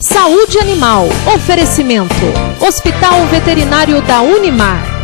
Saúde Animal. Oferecimento. Hospital Veterinário da Unimar.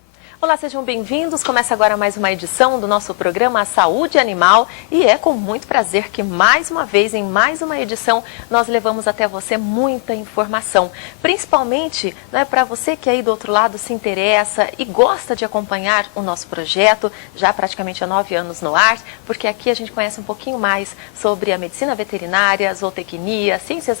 Olá, sejam bem-vindos. Começa agora mais uma edição do nosso programa Saúde Animal e é com muito prazer que mais uma vez, em mais uma edição, nós levamos até você muita informação. Principalmente para você que aí do outro lado se interessa e gosta de acompanhar o nosso projeto, já praticamente há 9 anos no ar, porque aqui a gente conhece um pouquinho mais sobre a medicina veterinária, zootecnia, ciências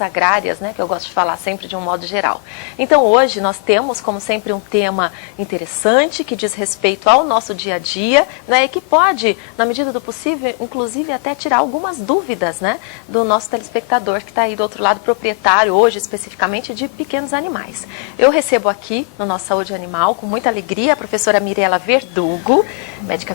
agrárias, que eu gosto de falar sempre de um modo geral. Então hoje nós temos, como sempre, um tema interessante que diz respeito ao nosso dia a dia, e que pode, na medida do possível, inclusive até tirar algumas dúvidas, do nosso telespectador que está aí do outro lado, proprietário, hoje especificamente, de pequenos animais. Eu recebo aqui no nosso Saúde Animal, com muita alegria, a professora Mirela Verdugo, médica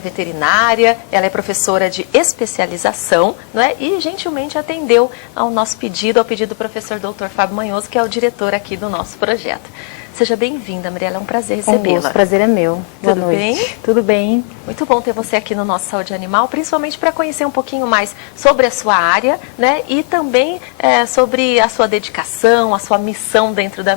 veterinária, ela é professora de especialização, e gentilmente atendeu ao nosso pedido, ao pedido do professor Dr. Fábio Manhoso, que é o diretor aqui do nosso projeto. Seja bem-vinda, Mirela, é um prazer recebê-la. O prazer é meu. Boa noite. Bem? Tudo bem. Muito bom ter você aqui no nosso Saúde Animal, principalmente para conhecer um pouquinho mais sobre a sua área, e também sobre a sua dedicação, a sua missão dentro da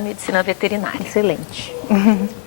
medicina veterinária. Excelente.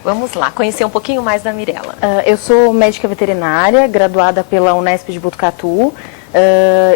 Vamos lá, conhecer um pouquinho mais da Mirela. Eu sou médica veterinária, graduada pela Unesp de Botucatu.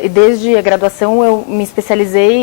E desde a graduação eu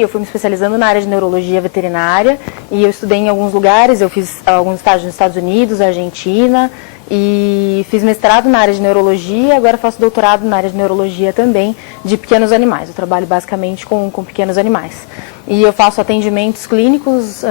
fui me especializando na área de neurologia veterinária e eu estudei em alguns lugares, eu fiz alguns estágios nos Estados Unidos, Argentina e fiz mestrado na área de neurologia, agora faço doutorado na área de neurologia também de pequenos animais. Eu trabalho basicamente com pequenos animais e eu faço atendimentos clínicos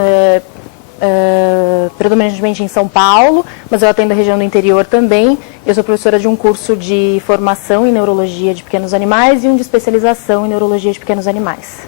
predominantemente em São Paulo, mas eu atendo a região do interior também. Eu sou professora de um curso de formação em neurologia de pequenos animais e um de especialização em neurologia de pequenos animais.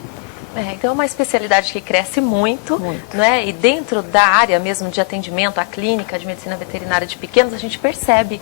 Então é uma especialidade que cresce muito. E dentro da área mesmo de atendimento, a clínica de medicina veterinária de pequenos, a gente percebe,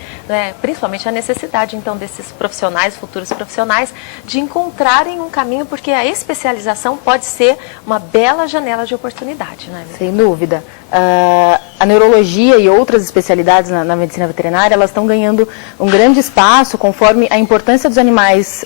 principalmente a necessidade então desses profissionais, futuros profissionais, de encontrarem um caminho, porque a especialização pode ser uma bela janela de oportunidade. Sem dúvida. A neurologia e outras especialidades na medicina veterinária, elas estão ganhando um grande espaço conforme a importância dos animais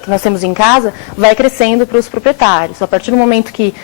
que nós temos em casa vai crescendo para os proprietários. A partir do momento que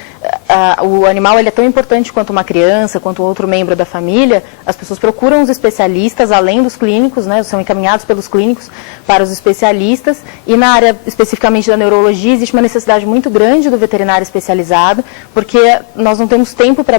o animal ele é tão importante quanto uma criança, quanto outro membro da família, as pessoas procuram os especialistas, além dos clínicos, são encaminhados pelos clínicos para os especialistas. E na área especificamente da neurologia, existe uma necessidade muito grande do veterinário especializado, porque nós não temos tempo para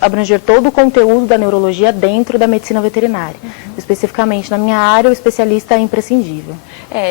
abranger todo o conteúdo da neurologia dentro da medicina veterinária. Especificamente na minha área, o especialista é imprescindível.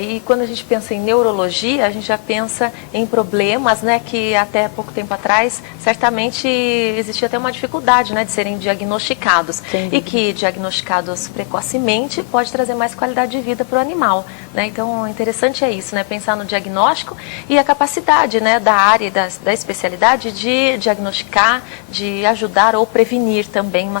E quando a gente pensa em neurologia, a gente já pensa em problemas, que até pouco tempo atrás, certamente existia até uma dificuldade, de serem diagnosticados. E que diagnosticados precocemente pode trazer mais qualidade de vida para o animal. Então, interessante é isso, pensar no diagnóstico e a capacidade da área, da especialidade de diagnosticar, de ajudar ou prevenir também uma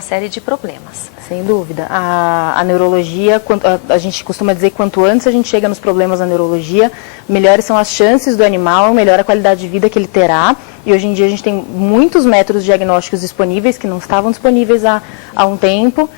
série de problemas. Sem dúvida. A neurologia, a gente costuma dizer que quanto antes a gente chega nos problemas da neurologia, melhores são as chances do animal, melhor a qualidade de vida que ele terá. E hoje em dia a gente tem muitos métodos diagnósticos disponíveis que não estavam disponíveis há um tempo,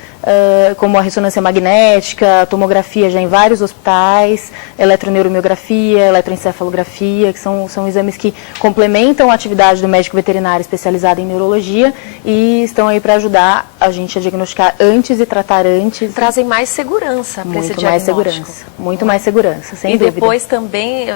como a ressonância magnética, a tomografia já em vários hospitais, eletroneuromiografia, eletroencefalografia, que são exames que complementam a atividade do médico veterinário especializado em neurologia e estão aí para ajudar a gente a diagnosticar antes e tratar antes. Trazem mais segurança para esse diagnóstico. Muito mais segurança, sem dúvida. E depois também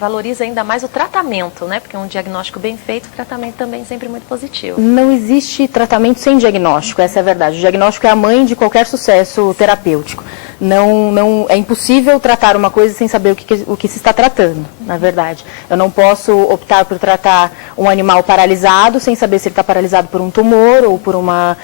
valoriza ainda mais o tratamento, porque um diagnóstico bem feito, o tratamento também é sempre muito positivo. Não existe tratamento sem diagnóstico, essa é a verdade. O diagnóstico é a mãe de qualquer sucesso terapêutico. Não, é impossível tratar uma coisa sem saber o que se está tratando, na verdade. Eu não posso optar por tratar um animal paralisado sem saber se ele está paralisado por um tumor ou por uma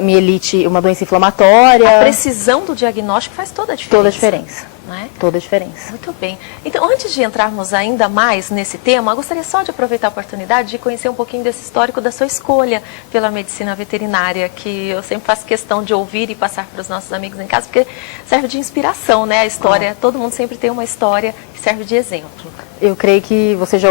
mielite, uma doença inflamatória. A precisão do diagnóstico faz toda a diferença. Toda a diferença. não é? Toda a diferença. Muito bem. Então, antes de entrarmos ainda mais nesse tema, eu gostaria só de aproveitar a oportunidade de conhecer um pouquinho desse histórico da sua escolha pela medicina veterinária, que eu sempre faço questão de ouvir e passar para os nossos amigos em casa, porque serve de inspiração, né? A história, todo mundo sempre tem uma história que serve de exemplo. Eu creio que você já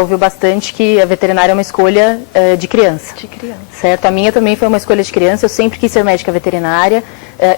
ouviu bastante que a veterinária é uma escolha de criança. De criança. Certo? A minha também foi uma escolha de criança. Eu sempre quis ser médica veterinária.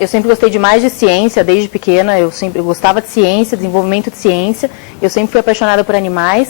Eu sempre gostei demais de ciência, desde pequena. Eu gostava de ciência, desenvolvimento de ciência. Eu sempre fui apaixonada por animais.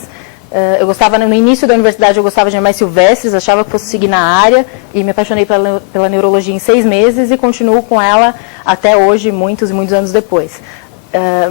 Eu gostava, no início da universidade, eu gostava de animais silvestres, achava que fosse seguir na área. E me apaixonei pela neurologia em 6 meses e continuo com ela até hoje, muitos e muitos anos depois.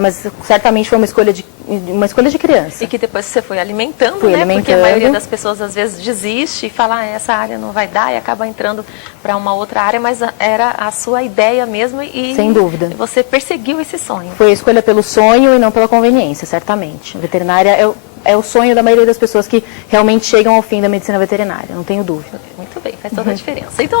Mas certamente foi uma escolha de criança. E que depois você foi alimentando, né? Porque a maioria das pessoas às vezes desiste e fala, essa área não vai dar, e acaba entrando para uma outra área, mas era a sua ideia mesmo e sem dúvida. Você perseguiu esse sonho. Foi a escolha pelo sonho e não pela conveniência, certamente. A veterinária é o sonho da maioria das pessoas que realmente chegam ao fim da medicina veterinária, não tenho dúvida. Muito bem, faz toda a diferença. Então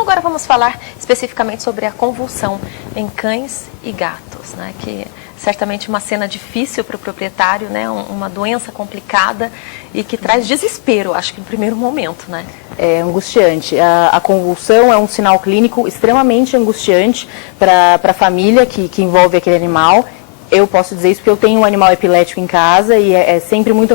agora vamos falar especificamente sobre a convulsão em cães e gatos, né? Que certamente uma cena difícil para o proprietário, né? Uma doença complicada e que traz desespero, acho que no primeiro momento, né? É angustiante. A convulsão é um sinal clínico extremamente angustiante para a família que envolve aquele animal. Eu posso dizer isso porque eu tenho um animal epilético em casa e é sempre muito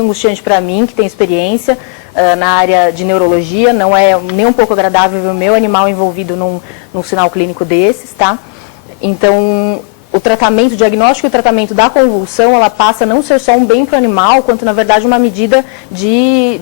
angustiante para mim, que tenho experiência na área de neurologia. Não é nem um pouco agradável ver o meu animal envolvido num sinal clínico desses, tá? Então, o diagnóstico e o tratamento da convulsão, ela passa a não ser só um bem para o animal, quanto, na verdade, uma medida de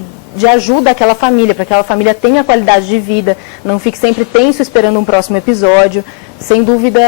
ajuda àquela família, para que aquela família tenha qualidade de vida, não fique sempre tenso esperando um próximo episódio. Sem dúvida,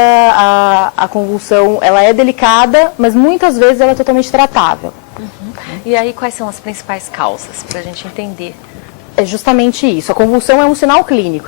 a convulsão, ela é delicada, mas muitas vezes ela é totalmente tratável. E aí, quais são as principais causas, para a gente entender? É justamente isso. A convulsão é um sinal clínico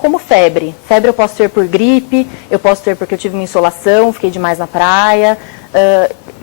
como febre. Febre eu posso ter por gripe, eu posso ter porque eu tive uma insolação, fiquei demais na praia.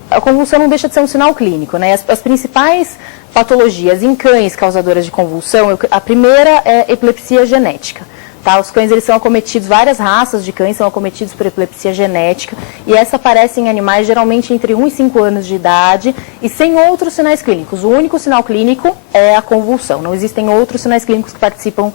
A convulsão não deixa de ser um sinal clínico, né? As principais patologias em cães causadoras de convulsão, a primeira é epilepsia genética. Tá? Os cães, eles são acometidos, várias raças de cães são acometidos por epilepsia genética, e essa aparece em animais geralmente entre 1 e 5 anos de idade e sem outros sinais clínicos. O único sinal clínico é a convulsão, não existem outros sinais clínicos que participam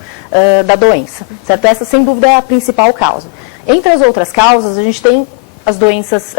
da doença. Certo? Essa, sem dúvida, é a principal causa. Entre as outras causas, a gente tem as doenças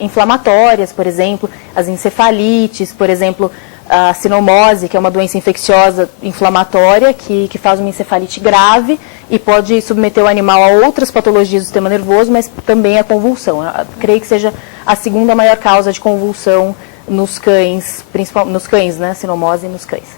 inflamatórias, por exemplo, as encefalites, por exemplo, a sinomose, que é uma doença infecciosa inflamatória que faz uma encefalite grave e pode submeter o animal a outras patologias do sistema nervoso, mas também a convulsão. Eu creio que seja a segunda maior causa de convulsão nos cães, principalmente nos cães, né? Sinomose nos cães.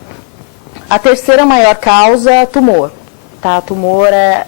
A terceira maior causa, tumor. Tá? Tumor é...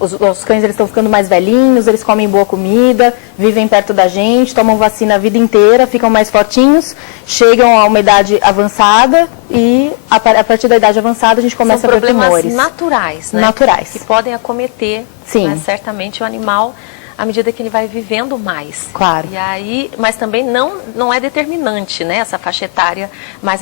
Os cães, eles estão ficando mais velhinhos, eles comem boa comida, vivem perto da gente, tomam vacina a vida inteira, ficam mais fortinhos, chegam a uma idade avançada e a partir da idade avançada a gente começa a ver tumores. São problemas naturais, né? Naturais. Que podem acometer, sim, né, certamente o animal à medida que ele vai vivendo mais. Claro. E aí, mas também não é determinante, né, essa faixa etária mais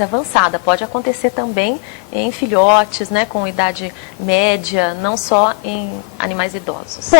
avançada. Pode acontecer também em filhotes, né, com idade média, não só em animais idosos.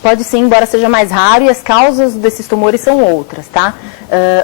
Pode sim, embora seja mais raro, e as causas desses tumores são outras, tá?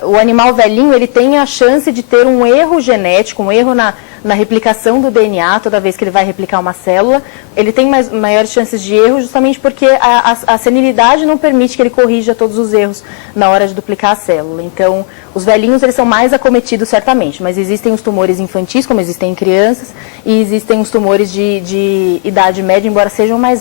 O animal velhinho, ele tem a chance de ter um erro genético, um erro na replicação do DNA, toda vez que ele vai replicar uma célula, ele tem maiores chances de erro justamente porque a senilidade não permite que ele corrija todos os erros na hora de duplicar a célula. Então, os velhinhos, eles são mais acometidos certamente, mas existem os tumores infantis, como existem em crianças, e existem os tumores de idade média, embora sejam mais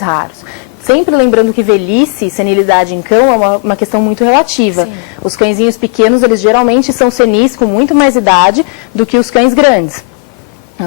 raros. Sempre lembrando que velhice, senilidade em cão é uma questão muito relativa. Sim. Os cãezinhos pequenos, eles geralmente são senis com muito mais idade do que os cães grandes.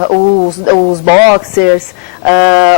Os boxers,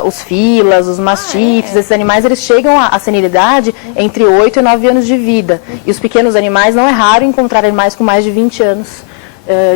os filas, os mastifes, esses animais, eles chegam à senilidade entre 8 e 9 anos de vida. E os pequenos animais, não é raro encontrar animais com mais de 20 anos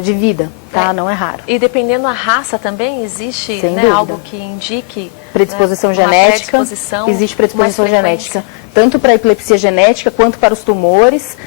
de vida, tá? Não é raro. E dependendo da raça também, existe, né, algo que indique predisposição, né, genética? Existe predisposição genética, tanto para a epilepsia genética quanto para os tumores,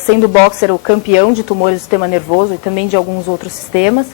sendo o boxer o campeão de tumores do sistema nervoso e também de alguns outros sistemas.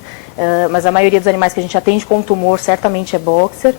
Mas a maioria dos animais que a gente atende com tumor certamente é boxer.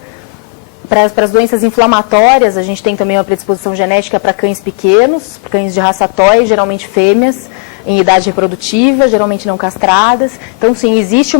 Para as doenças inflamatórias, a gente tem também uma predisposição genética para cães pequenos, cães de raça toy, geralmente fêmeas, em idade reprodutiva, geralmente não castradas. Então, sim, existe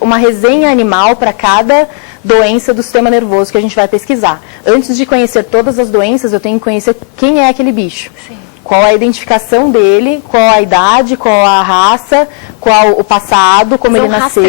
uma resenha animal para cada doença do sistema nervoso que a gente vai pesquisar. Antes de conhecer todas as doenças, eu tenho que conhecer quem é aquele bicho. Sim. Qual a identificação dele, qual a idade, qual a raça, qual o passado, como ele nasceu.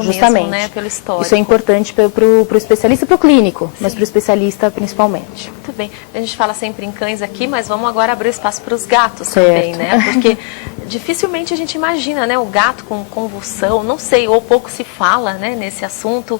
Justamente. Mesmo, né, pelo histórico. Isso é importante para o especialista e para o clínico, sim, mas para o especialista principalmente. Muito bem. A gente fala sempre em cães aqui, mas vamos agora abrir espaço para os gatos também, né? Porque dificilmente a gente imagina, né, o gato com convulsão, não sei, ou pouco se fala, né, nesse assunto.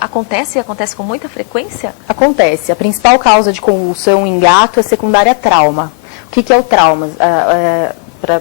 Acontece com muita frequência? Acontece. A principal causa de convulsão em gato é secundária a trauma. O que é o trauma?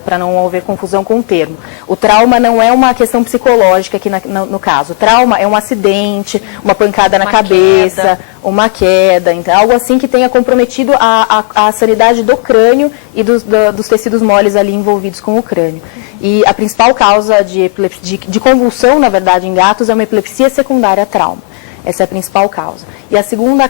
Para não haver confusão com o termo. O trauma não é uma questão psicológica aqui no caso. O trauma é um acidente, uma pancada na cabeça, uma queda, então, algo assim que tenha comprometido a sanidade do crânio e dos tecidos moles ali envolvidos com o crânio. E a principal causa de convulsão, na verdade, em gatos é uma epilepsia secundária a trauma. Essa é a principal causa. E a segunda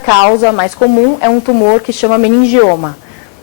causa, mais comum, é um tumor que chama meningioma.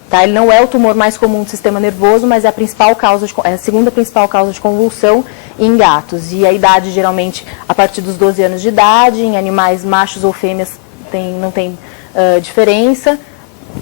Tá? Ele não é o tumor mais comum do sistema nervoso, mas é a segunda principal causa de convulsão em gatos. E a idade, geralmente, a partir dos 12 anos de idade, em animais machos ou fêmeas não tem diferença.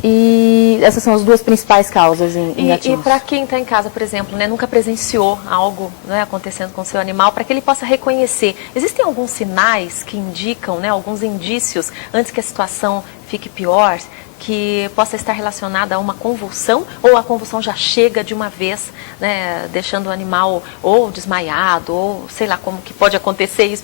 E essas são as duas principais causas em gatinhos. E para quem está em casa, por exemplo, né, nunca presenciou algo, né, acontecendo com o seu animal, para que ele possa reconhecer, existem alguns sinais que indicam, né, alguns indícios, antes que a situação fique pior, que possa estar relacionada a uma convulsão, ou a convulsão já chega de uma vez, né, deixando o animal ou desmaiado, ou sei lá como que pode acontecer isso,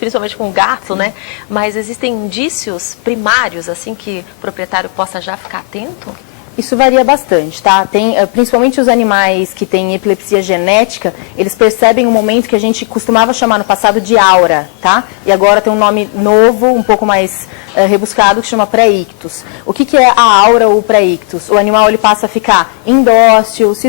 principalmente com o gato, né? Mas existem indícios primários, assim, que o proprietário possa já ficar atento? Isso varia bastante, tá? Principalmente os animais que têm epilepsia genética, eles percebem um momento que a gente costumava chamar no passado de aura, tá? E agora tem um nome novo, um pouco mais rebuscado, que chama pré-ictus. O que é a aura ou pré-ictus? O animal ele passa a ficar indócil, se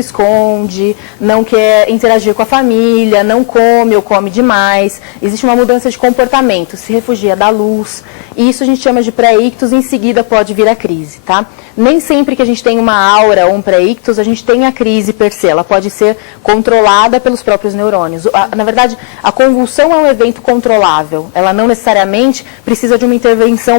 esconde, não quer interagir com a família, não come ou come demais. Existe uma mudança de comportamento, se refugia da luz. E isso a gente chama de pré-ictus, em seguida pode vir a crise, tá? Nem sempre que a gente tem uma aura ou um pré-ictus, a gente tem a crise per se. Ela pode ser controlada pelos próprios neurônios. Na verdade, a convulsão é um evento controlável. Ela não necessariamente precisa de uma intervenção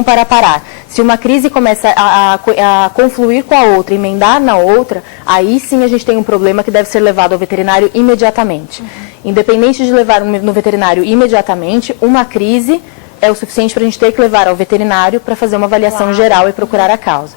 para parar. Se uma crise começa a confluir com a outra, emendar na outra, aí sim a gente tem um problema que deve ser levado ao veterinário imediatamente. Independente de levar no veterinário imediatamente, uma crise é o suficiente para a gente ter que levar ao veterinário para fazer uma avaliação geral e procurar a causa.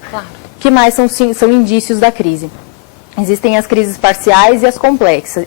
O que mais são indícios da crise? Existem as crises parciais e as complexas.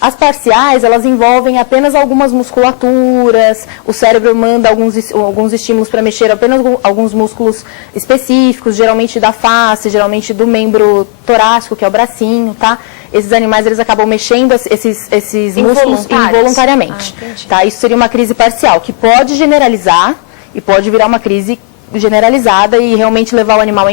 As parciais, elas envolvem apenas algumas musculaturas, o cérebro manda alguns estímulos para mexer apenas alguns músculos específicos, geralmente da face, geralmente do membro torácico, que é o bracinho, tá? Esses animais, eles acabam mexendo esses músculos involuntariamente. Tá? Isso seria uma crise parcial, que pode generalizar e pode virar uma crise generalizada e realmente levar o animal à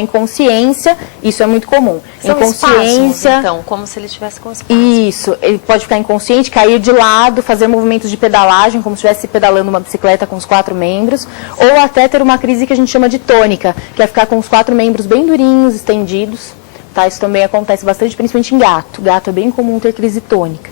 inconsciência. Isso é muito comum. São inconsciência, espasmos, então, como se ele estivesse com espasmos. Isso, ele pode ficar inconsciente, cair de lado, fazer movimentos de pedalagem, como se estivesse pedalando uma bicicleta com os 4 membros, ou até ter uma crise que a gente chama de tônica, que é ficar com os 4 membros bem durinhos, estendidos. Tá? Isso também acontece bastante, principalmente em gato. Gato é bem comum ter crise tônica.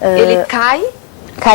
Ele cai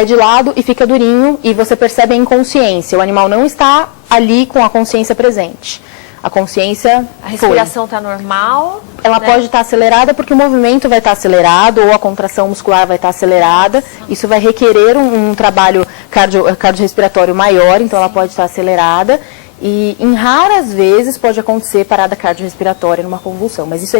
de lado e fica durinho, e você percebe a inconsciência. O animal não está ali com a consciência presente. A consciência A respiração está normal? Ela pode estar acelerada porque o movimento vai estar acelerado, ou a contração muscular vai estar acelerada. Isso vai requerer um trabalho cardiorrespiratório maior, então ela pode estar acelerada. E em raras vezes pode acontecer parada cardiorrespiratória numa convulsão, mas isso é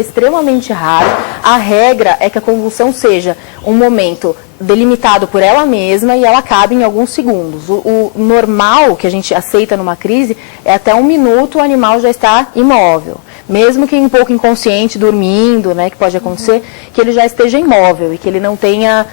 extremamente raro. A regra é que a convulsão seja um momento delimitado por ela mesma e ela acabe em alguns segundos. O normal que a gente aceita numa crise é até 1 minuto o animal já está imóvel. Mesmo que um pouco inconsciente, dormindo, né, que pode acontecer, que ele já esteja imóvel e que ele não tenha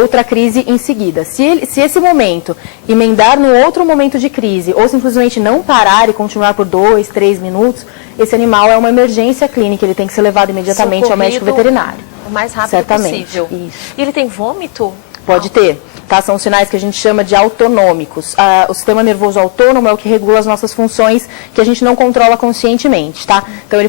outra crise em seguida. Se esse momento emendar no outro momento de crise, ou simplesmente não parar e continuar por 2, 3 minutos, esse animal é uma emergência clínica, ele tem que ser levado imediatamente ao médico veterinário. O mais rápido possível. Isso. E ele tem vômito? Pode ter. tá? São sinais que a gente chama de autonômicos. O sistema nervoso autônomo é o que regula as nossas funções que a gente não controla conscientemente, tá? Então ele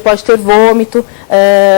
pode ter vômito,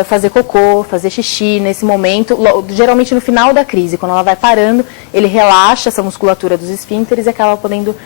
fazer cocô, fazer xixi nesse momento, geralmente no final da crise, quando ela vai parando, ele relaxa essa musculatura dos esfíncteres e acaba podendo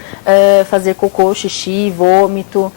fazer cocô, xixi, vômito.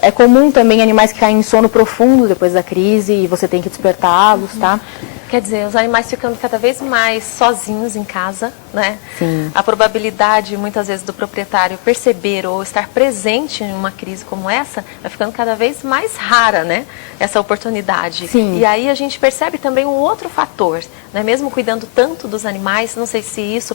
É comum também animais que caem em sono profundo depois da crise e você tem que despertá-los, tá? Quer dizer, os animais ficando cada vez mais sozinhos em casa, né? Sim. A probabilidade, muitas vezes, do proprietário perceber ou estar presente em uma crise como essa vai ficando cada vez mais rara, né? Essa oportunidade. Sim. E aí a gente percebe também um outro fator, né? Mesmo cuidando tanto dos animais, não sei se isso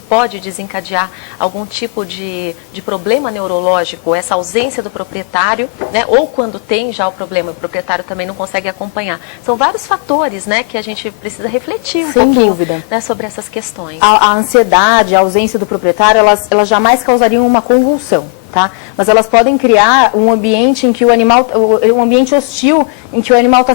pode desencadear algum tipo de problema neurológico, essa ausência do proprietário, né? Ou quando tem já o problema, o proprietário também não consegue acompanhar. São vários fatores, né, que a gente precisa refletir um pouquinho, dúvida, né, sobre essas questões. A ansiedade, a ausência do proprietário, elas jamais causariam uma convulsão, tá? Mas elas podem criar um ambiente em que um ambiente hostil, em que o animal está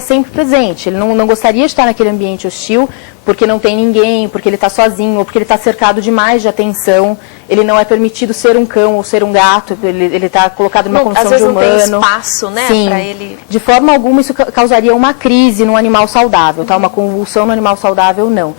sempre presente. Ele não gostaria de estar naquele ambiente hostil porque não tem ninguém, porque ele está sozinho, ou porque ele está cercado demais de atenção. Ele não é permitido ser um cão ou ser um gato, ele está colocado numa condição de humano. Às vezes não tem espaço, né, para ele... De forma alguma isso causaria uma crise no animal saudável, tá? Uma convulsão no animal saudável, não.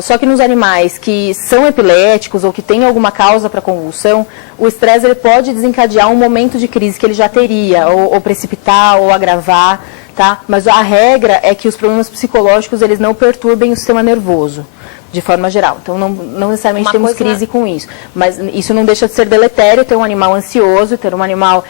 Só que nos animais que são epiléticos ou que têm alguma causa para convulsão, o estresse ele pode desencadear um momento de crise que ele já teria, ou precipitar, ou agravar, tá? Mas a regra é que os problemas psicológicos eles não perturbem o sistema nervoso, de forma geral. Então, não necessariamente temos crise com isso. Mas isso não deixa de ser deletério, ter um animal ansioso, ter um animal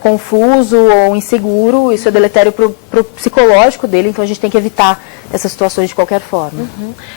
confuso ou inseguro. Isso é deletério para o psicológico dele, então a gente tem que evitar essas situações de qualquer forma.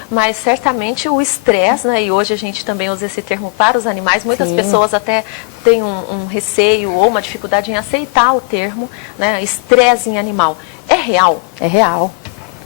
Mas certamente o estresse, né, e hoje a gente também usa esse termo para os animais, muitas pessoas até têm um receio ou uma dificuldade em aceitar o termo, né, estresse em animal. É real? É real.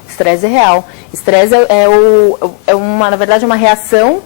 Estresse é real. Estresse na verdade, uma reação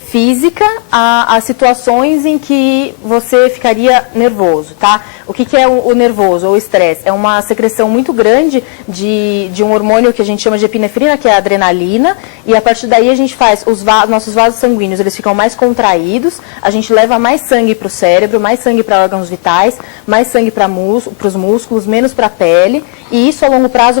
física a situações em que você ficaria nervoso, tá? O que é o nervoso ou o estresse? É uma secreção muito grande de um hormônio que a gente chama de epinefrina, que é a adrenalina, e a partir daí a gente faz, nossos vasos sanguíneos, eles ficam mais contraídos, a gente leva mais sangue para o cérebro, mais sangue para órgãos vitais, mais sangue para os músculos, menos para a pele, e isso a longo prazo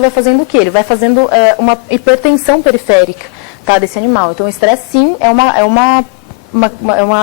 vai fazendo o quê? Ele vai fazendo uma hipertensão periférica, tá, desse animal. Então o estresse sim é uma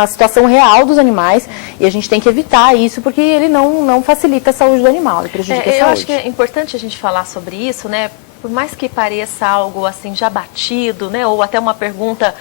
situação real dos animais e a gente tem que evitar isso porque ele não facilita a saúde do animal, ele prejudica a saúde. Eu acho que é importante a gente falar sobre isso, né? Por mais que pareça algo assim já batido, né? Ou até uma pergunta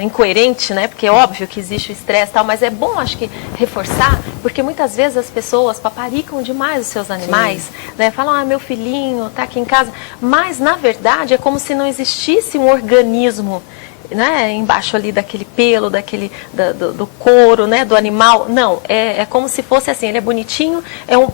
incoerente, né? Porque é óbvio que existe o estresse e tal, mas é bom, acho que, reforçar, porque muitas vezes as pessoas paparicam demais os seus animais, né? Falam, meu filhinho tá aqui em casa, mas na verdade é como se não existisse um organismo, né, embaixo ali daquele pelo, do couro, né, do animal. Não, é como se fosse assim, ele é bonitinho,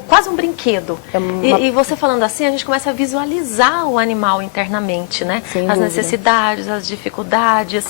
quase um brinquedo. E você falando assim, a gente começa a visualizar o animal internamente, né? As necessidades, as dificuldades.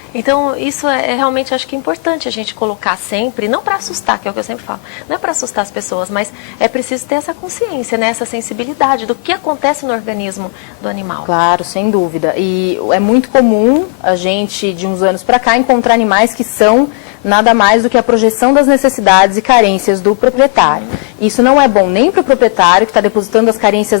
Então, isso realmente, acho que é importante a gente colocar sempre, não para assustar, que é o que eu sempre falo, não é para assustar as pessoas, mas é preciso ter essa consciência, né, essa sensibilidade do que acontece no organismo do animal. Claro, sem dúvida. E é muito comum a gente, de uns anos para cá, encontrar animais que são nada mais do que a projeção das necessidades e carências do proprietário. Isso não é bom nem para o proprietário, que está depositando as carências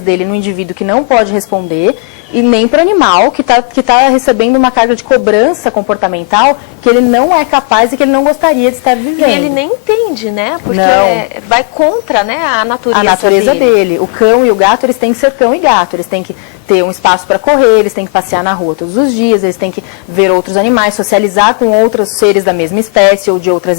dele no indivíduo que não pode responder, e nem para o animal, que tá recebendo uma carga de cobrança comportamental que ele não é capaz e que ele não gostaria de estar vivendo. E ele nem entende, né? Porque vai contra, né, a natureza dele. O cão e o gato, eles têm que ser cão e gato, eles têm que ter um espaço para correr, eles têm que passear na rua todos os dias, eles têm que ver outros animais, socializar com outros seres da mesma espécie ou de outras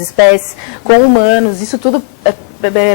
espécies, com humanos. Isso tudo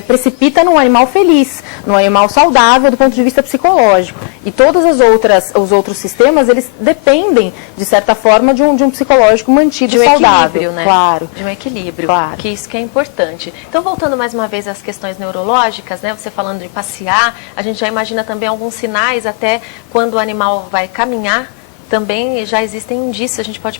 precipita num animal feliz, num animal saudável do ponto de vista psicológico. E todas os outros sistemas, eles dependem, de certa forma, de um psicológico mantido saudável. De um equilíbrio, né? Claro. De um equilíbrio, claro. Que isso que é importante. Então, voltando mais uma vez às questões neurológicas, né? Você falando de passear, a gente já imagina também alguns sinais, até quando o animal vai caminhar, também já existem indícios, a gente pode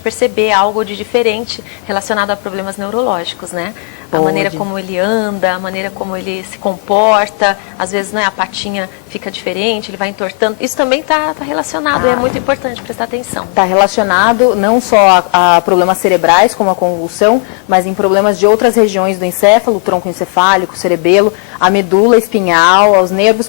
perceber algo de diferente relacionado a problemas neurológicos, né? A maneira como ele anda, a maneira como ele se comporta, às vezes, né, a patinha fica diferente, ele vai entortando. Isso também está relacionado e é muito importante prestar atenção. Está relacionado não só a problemas cerebrais, como a convulsão, mas em problemas de outras regiões do encéfalo, tronco encefálico, cerebelo, a medula espinhal, aos nervos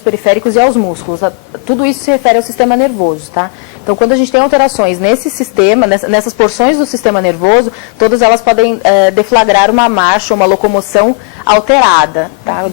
periféricos e aos músculos. Tudo isso se refere ao sistema nervoso, tá? Então, quando a gente tem alterações nesse sistema, nessas porções do sistema nervoso, todas elas podem deflagrar uma marcha, uma locomoção alterada, tá?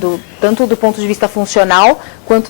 Tanto do ponto de vista funcional, quanto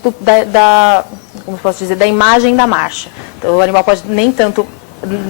como posso dizer, da imagem da marcha. Então, o animal pode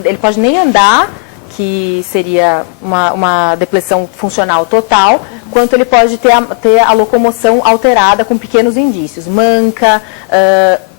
ele pode nem andar, que seria uma depressão funcional total, quanto ele pode ter a locomoção alterada com pequenos indícios. Manca,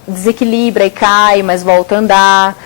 desequilibra e cai, mas volta a andar,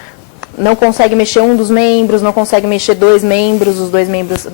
não consegue mexer um dos membros, não consegue mexer dois membros,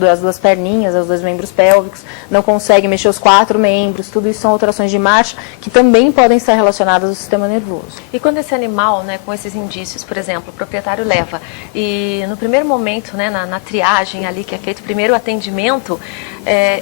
as duas perninhas, os dois membros pélvicos, não consegue mexer os 4 membros, tudo isso são alterações de marcha que também podem estar relacionadas ao sistema nervoso. E quando esse animal, né, com esses indícios, por exemplo, o proprietário leva, e no primeiro momento, né, na triagem ali, que é feito o primeiro atendimento,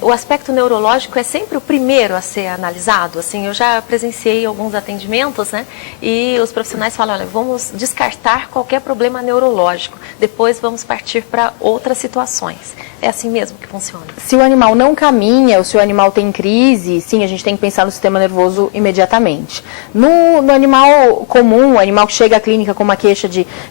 o aspecto neurológico é sempre o primeiro a ser analisado. Assim, eu já presenciei alguns atendimentos, né, e os profissionais falam, olha, vamos descartar qualquer problema neurológico, depois vamos partir para outras situações. É assim mesmo que funciona? Se o animal não caminha ou se o animal tem crise, sim, a gente tem que pensar no sistema nervoso imediatamente. No animal comum, o animal que chega à clínica com uma queixa de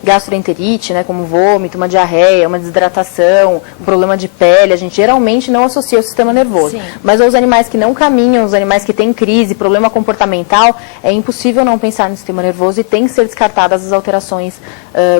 gastroenterite, né, como vômito, uma diarreia, uma desidratação, um problema de pele, a gente geralmente não associa ao sistema nervoso. Sim. Mas os animais que não caminham, os animais que têm crise, problema comportamental, é impossível não pensar no sistema nervoso e tem que ser descartadas as alterações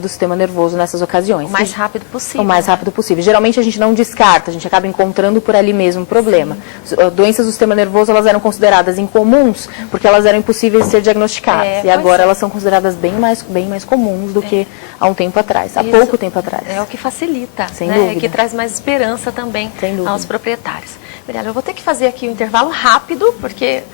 do sistema nervoso nessas ocasiões. O mais rápido possível. O mais rápido possível. Geralmente a gente não descarta, a gente acaba encontrando por ali mesmo o problema. Sim. Doenças do sistema nervoso, elas eram consideradas incomuns porque elas eram impossíveis de ser diagnosticadas. E agora elas são consideradas bem mais comuns do que há um tempo atrás, há pouco tempo atrás. É o que facilita, sem né? dúvida. E que traz mais esperança também aos proprietários. Mirella, eu vou ter que fazer aqui um intervalo rápido, porque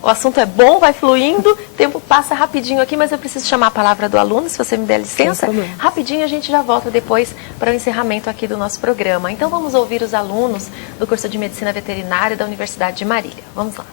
o assunto é bom, vai fluindo, o tempo passa rapidinho aqui, mas eu preciso chamar a palavra do aluno, se você me der licença. Rapidinho a gente já volta depois para o encerramento aqui do nosso programa. Então vamos ouvir os alunos do curso de Medicina Veterinária da Universidade de Marília. Vamos lá.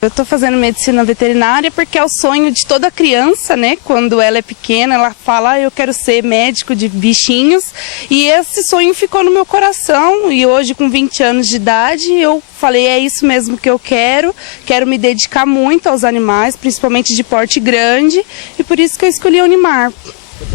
Eu estou fazendo medicina veterinária porque é o sonho de toda criança, né? Quando ela é pequena, ela fala, eu quero ser médico de bichinhos. E esse sonho ficou no meu coração. E hoje, com 20 anos de idade, eu falei, é isso mesmo que eu quero. Quero me dedicar muito aos animais, principalmente de porte grande. E por isso que eu escolhi a Unimar.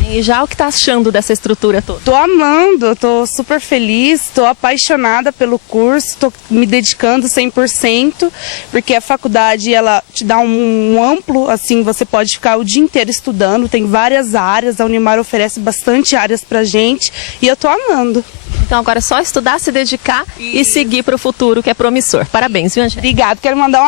E já o que está achando dessa estrutura toda? Tô amando, tô super feliz, tô apaixonada pelo curso, tô me dedicando 100%, porque a faculdade ela te dá um amplo, assim, você pode ficar o dia inteiro estudando, tem várias áreas, a Unimar oferece bastante áreas pra gente e eu tô amando. Então agora é só estudar, se dedicar e seguir para o futuro, que é promissor. Parabéns, viu, Angélica? Obrigada. Quero mandar um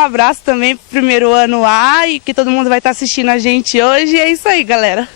abraço também pro primeiro ano A e que todo mundo vai estar assistindo a gente hoje. E é isso aí, galera.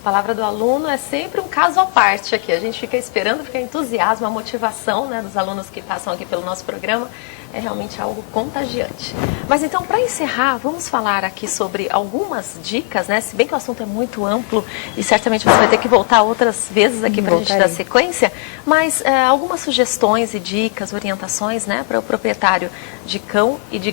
A palavra do aluno é sempre um caso à parte aqui. A gente fica esperando, fica entusiasmo, a motivação, né, dos alunos que passam aqui pelo nosso programa é realmente algo contagiante. Mas então, para encerrar, vamos falar aqui sobre algumas dicas, né? Se bem que o assunto é muito amplo e certamente você vai ter que voltar outras vezes aqui para a gente dar sequência, mas algumas sugestões e dicas, orientações, né, para o proprietário de cão e de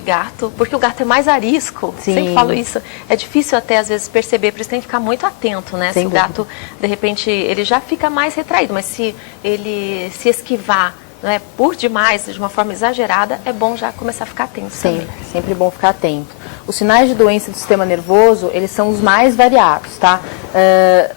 gato, porque o gato é mais arisco, sempre falo isso, é difícil até às vezes perceber, por isso tem que ficar muito atento, né? Se o gato, de repente, ele já fica mais retraído, mas se ele se esquivar, né, por demais, de uma forma exagerada, é bom já começar a ficar atento também. Sempre bom ficar atento. Os sinais de doença do sistema nervoso, eles são os mais variados, tá?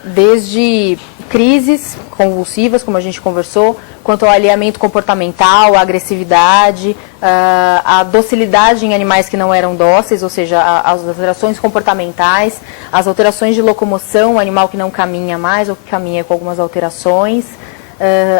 Desde crises convulsivas, como a gente conversou, quanto ao alinhamento comportamental, a agressividade, a docilidade em animais que não eram dóceis, ou seja, as alterações comportamentais, as alterações de locomoção, o animal que não caminha mais ou que caminha com algumas alterações,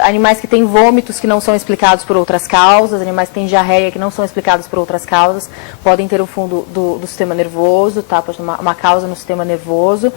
animais que têm vômitos que não são explicados por outras causas, animais que têm diarreia que não são explicados por outras causas, podem ter o fundo do sistema nervoso, tá? Pode ter uma causa no sistema nervoso.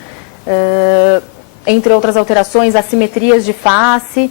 Entre outras alterações, assimetrias de face,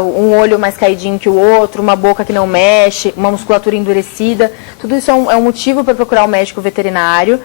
um olho mais caidinho que o outro, uma boca que não mexe, uma musculatura endurecida. Tudo isso é um motivo para procurar o médico veterinário.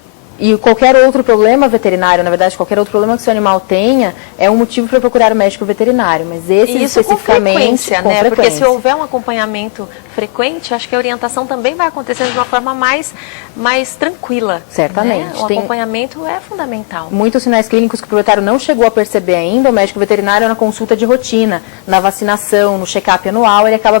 E qualquer outro problema veterinário, na verdade, qualquer outro problema que o seu animal tenha, é um motivo para procurar o médico veterinário. Mas esse especificamente, com frequência, né? frequência. Porque se houver um acompanhamento frequente, acho que a orientação também vai acontecer de uma forma mais tranquila. Certamente. Né? O acompanhamento é fundamental. Muitos sinais clínicos que o proprietário não chegou a perceber ainda, o médico veterinário, na consulta de rotina, na vacinação, no check-up anual, ele acaba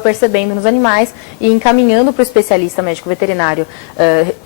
percebendo nos animais e encaminhando para o especialista médico veterinário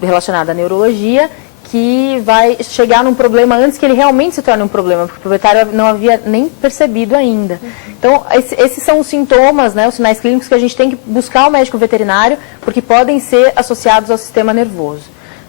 relacionado à neurologia, que vai chegar num problema antes que ele realmente se torne um problema, porque o proprietário não havia nem percebido ainda. Então, esses são os sintomas, né, os sinais clínicos que a gente tem que buscar o médico veterinário, porque podem ser associados ao sistema nervoso.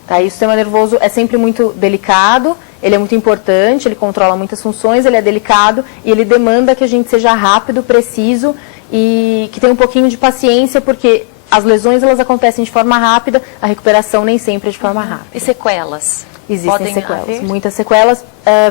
Tá? E o sistema nervoso é sempre muito delicado, ele é muito importante, ele controla muitas funções, ele é delicado e ele demanda que a gente seja rápido, preciso e que tenha um pouquinho de paciência, porque as lesões, elas acontecem de forma rápida, a recuperação nem sempre é de forma rápida. E sequelas? Existem sequelas, muitas sequelas,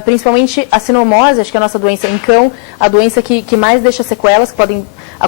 principalmente a sinomose, acho que é a nossa doença em cão, a doença que mais deixa sequelas, que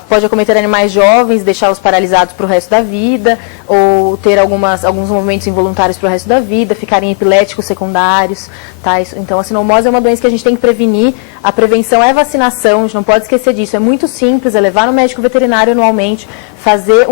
pode acometer animais jovens, deixá-los paralisados para o resto da vida, ou ter alguns movimentos involuntários para o resto da vida, ficarem epiléticos secundários. Tá? Então a sinomose é uma doença que a gente tem que prevenir, a prevenção é vacinação, a gente não pode esquecer disso, é muito simples, é levar no médico veterinário anualmente, fazer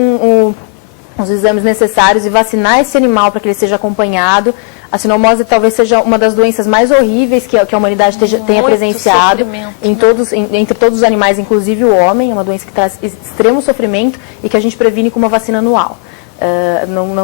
os exames necessários e vacinar esse animal para que ele seja acompanhado. A sinomose talvez seja uma das doenças mais horríveis que a humanidade tenha presenciado entre todos os animais, inclusive o homem. É uma doença que traz extremo sofrimento e que a gente previne com uma vacina anual.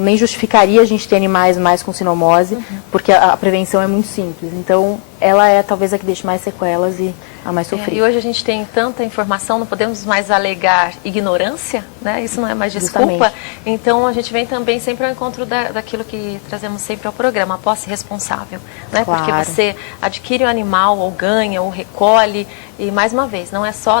Nem justificaria a gente ter animais mais com sinomose, porque a prevenção é muito simples. Então, ela é talvez a que deixe mais sequelas e a mais sofrida. E hoje a gente tem tanta informação, não podemos mais alegar ignorância, né? Isso não é mais desculpa. Justamente. Então, a gente vem também sempre ao encontro daquilo que trazemos sempre ao programa, a posse responsável. Né? Claro. Porque você adquire o animal, ou ganha, ou recolhe, e mais uma vez, não é só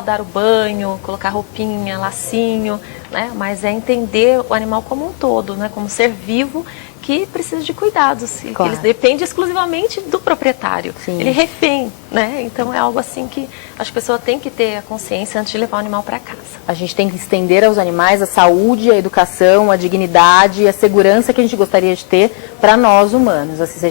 dar o banho, colocar roupinha, lacinho, né? Mas é entender o animal como um todo, né? Como ser vivo, que precisa de cuidados, claro. Que ele depende exclusivamente do proprietário. Sim. Ele é refém, né? Então é algo assim que as pessoas têm que ter a consciência antes de levar o animal para casa. A gente tem que estender aos animais a saúde, a educação, a dignidade e a segurança que a gente gostaria de ter para nós humanos. Assim, se a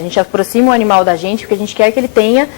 gente aproxima o animal da gente, porque a gente quer que ele tenha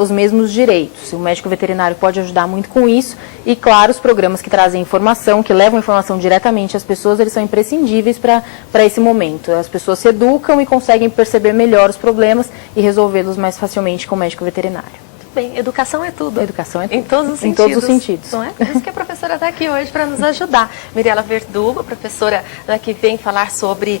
os mesmos direitos. O médico veterinário pode ajudar muito com isso e, claro, os programas que trazem informação, que levam informação diretamente às pessoas, eles são imprescindíveis para esse momento. As pessoas se educam e conseguem perceber melhor os problemas e resolvê-los mais facilmente com o médico veterinário. Bem, educação é tudo. Educação é tudo. Em todos os sentidos. Em todos os sentidos. Não é? Por isso que a professora está aqui hoje para nos ajudar. Mirela Verdugo, professora que vem falar sobre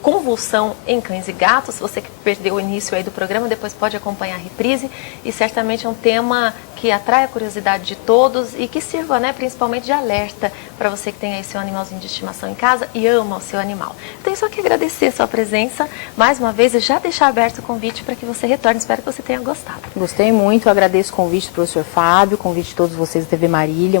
convulsão em cães e gatos. Você que perdeu o início aí do programa, depois pode acompanhar a reprise. E certamente é um tema que atrai a curiosidade de todos e que sirva, né, principalmente de alerta para você que tem aí seu animalzinho de estimação em casa e ama o seu animal. Tenho só que agradecer a sua presença mais uma vez e já deixar aberto o convite para que você retorne. Espero que você tenha gostado. Gostei muito, eu agradeço o convite do professor Fábio, o convite de todos vocês da TV Marília.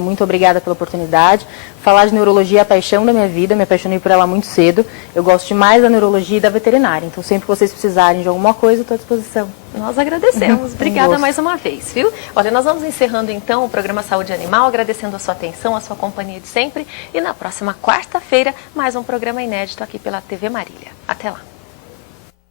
Muito obrigada pela oportunidade. Falar de neurologia é a paixão da minha vida, me apaixonei por ela muito cedo. Eu gosto demais da neurologia e da veterinária, então sempre que vocês precisarem de alguma coisa, eu estou à disposição. Nós agradecemos. Obrigada mais uma vez, viu? Olha, nós vamos encerrando então o programa Saúde Animal, agradecendo a sua atenção, a sua companhia de sempre. E na próxima quarta-feira, mais um programa inédito aqui pela TV Marília. Até lá.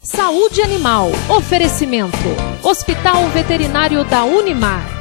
Saúde Animal. Oferecimento. Hospital Veterinário da Unimar.